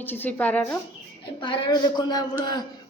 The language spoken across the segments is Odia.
ହେଇଛି ସେ ପାରାର ଦେଖନ୍ତୁ ଆପଣ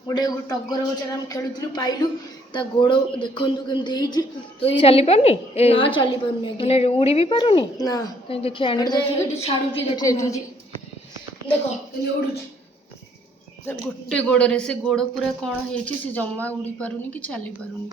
ଗୋଟେ ଟଗର ଗଛରେ ଆମେ ଖେଳୁଥିଲୁ ପାଇଲୁ ତା ଗୋଡ଼ ଦେଖନ୍ତୁ କେମିତି ହେଇଛି ଚାଲି ପାରୁନି ନା ଚାଲି ପାରୁନି ମାନେ ଉଡ଼ି ବି ପାରୁନି ନା କାଇଁ ଦେଖି ଆଣି ଏଠି ଛାଡୁଛି ଦେଖୁନାହାନ୍ତି ଦେଖ କେମିତି ଉଡୁଛି ଗୋଟେ ଗୋଡ଼ରେ ସେ ଗୋଡ଼ ପୁରା କ'ଣ ହେଇଛି ସେ ଜମା ଉଡ଼ି ପାରୁନି କି ଚାଲି ପାରୁନି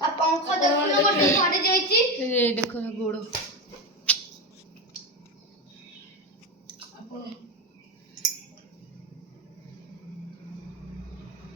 ତା ପଙ୍ଖ ଦେଖୁନ ଗୋଟେ ଛାଡ଼ି ଯାଇଛି ଏ ଦେଖ ତା ଗୋଡ଼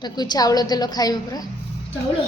ତାକୁ ଚାଉଳ ଦେଲ ଖାଇବ ପୁରା ଚାଉଳ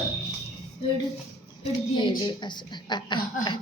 ଏଠି ଏଠି ଦିଆଯାଇଛି ଖା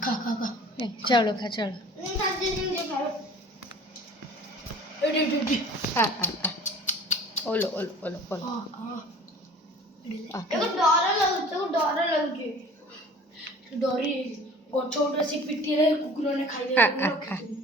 ଖା ଖା ଚାଉଳ ଖା ଚାଉଳ ଏଠି ଏଠି ଏଠି ଓଲୋ ଓଲୋ ଓଲୋ ଓଲୋ ତାକୁ ଡର ଲାଗୁଛି ଡରି ଗଛ ଗୋଟେ ଆସି ପିଟିରେ କୁକୁରମାନେ ଖାଇଦେବେ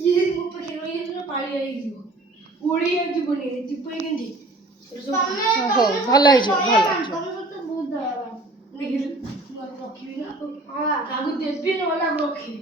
ଇଏ ମୋ ପାଖରେ ରହିଯାଇଥିଲା ପାଳି ହେଇଯିବ ଉଡ଼ି ଯିବନି ଯିବ କେମିତି ହଉ ଭଲ ହେଇଯିବ ଭଲ ଦେଖିଲି ମୁଁ ଆକୁ ରଖିବି ନା ତାକୁ ଦେବି ନହେଲେ ଆକୁ ରଖିବି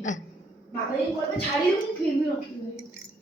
ବାବା କହିବେ ଛାଡ଼ିବୁ ଫିର୍ ବି ରଖିବି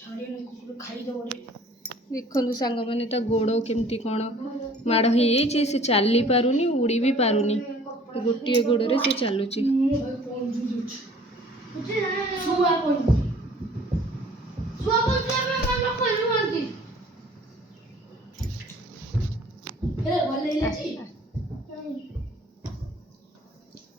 ଛାଡ଼ିବି କୁକୁର ଖାଇଦେବ ଦେଖନ୍ତୁ ସାଙ୍ଗମାନେ ତା ଗୋଡ଼ କେମିତି କ'ଣ ମାଡ଼ ହେଇଯାଇଛି ସେ ଚାଲି ପାରୁନି ଉଡ଼ି ବି ପାରୁନି ଗୋଟିଏ ଗୋଡ଼ରେ ସେ ଚାଲୁଛି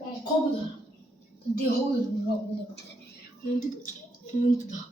ପଙ୍ଖକୁ ଧର ଦେହକୁ ଏମିତି ଏମିତି ଧର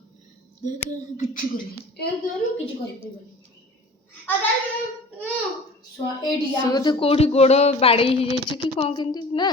ଦେଖ କିଛି କରିବି ଏମିତି ଧର କିଛି କରିପାରିବନି ବୋଧେ କୋଉଠି ଗୋଡ଼ ବାଡ଼େଇ ହେଇଯାଇଛି କି କ'ଣ କେମିତି ନା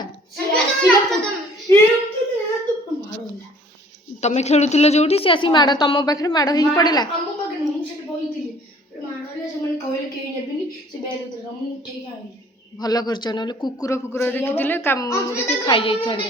ତମେ ଖେଳୁଥିଲ ଯୋଉଠି ସେ ଆସି ମାଡ଼ ତମ ପାଖରେ ମାଡ଼ ହେଇକି ପଡ଼ିଲା ଆମ ପାଖରେ ମୁଁ ସେଠି ବସିଥିଲି ମାଡ଼ ହେଲେ ସେମାନେ କହିଲେ କେହି ନେବେନି ସେ ବ୍ୟାଗ୍ ଭିତରେ ମୁଁ ଉଠେଇକି ଆଣିଲି ଭଲ କରିଛ ନହେଲେ କୁକୁର ଫୁକୁର ଦେଖିଥିଲେ କାମୁଡ଼ିକି ଖାଇଯାଇଥାନ୍ତେ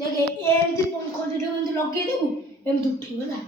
ଦେଖେ ଏମିତି ପଙ୍ଖ ଦିଟା ଏମିତି ଲଗେଇଦେବୁ ଏମିତି ଉଠିବ ହେଲା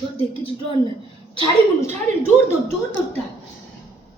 ଧରଦେ କିଛି ଡର ନା ଛାଡ଼ିବୁନି ଜୋର ଦରଟା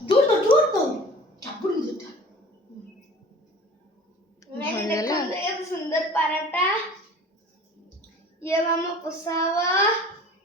ଜୋର ଦର ଚାପୁଡ଼ି ଦରଟା सुंदर पाराटा ये मामा पोसा हुआ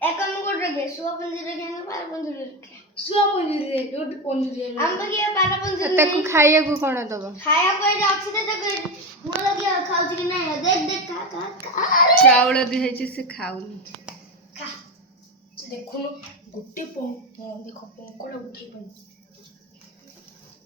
एक हम को रखे सुआ पंजरी रखे ना पारा पंजरी रखे सुआ पंजरी रे रोड पंजरी हम तो ये पारा पंजरी ताकू खाइयाकू कोन दब खाया कोई अछि ते मुड़ लगे खाउछि कि नहीं देख खा चावल दी है से खाउनी खा से देखुन गुट्टे देखो पंखड़ा उठे पन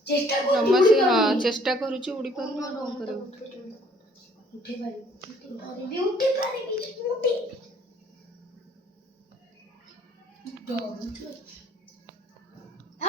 चेष्टा कर हां चेष्टा करूची उड़ी पर कोन करे उठे पारी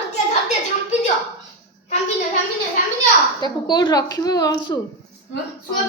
धरते थांपी दियो ताकू कोड रखिबो अंशु सुआ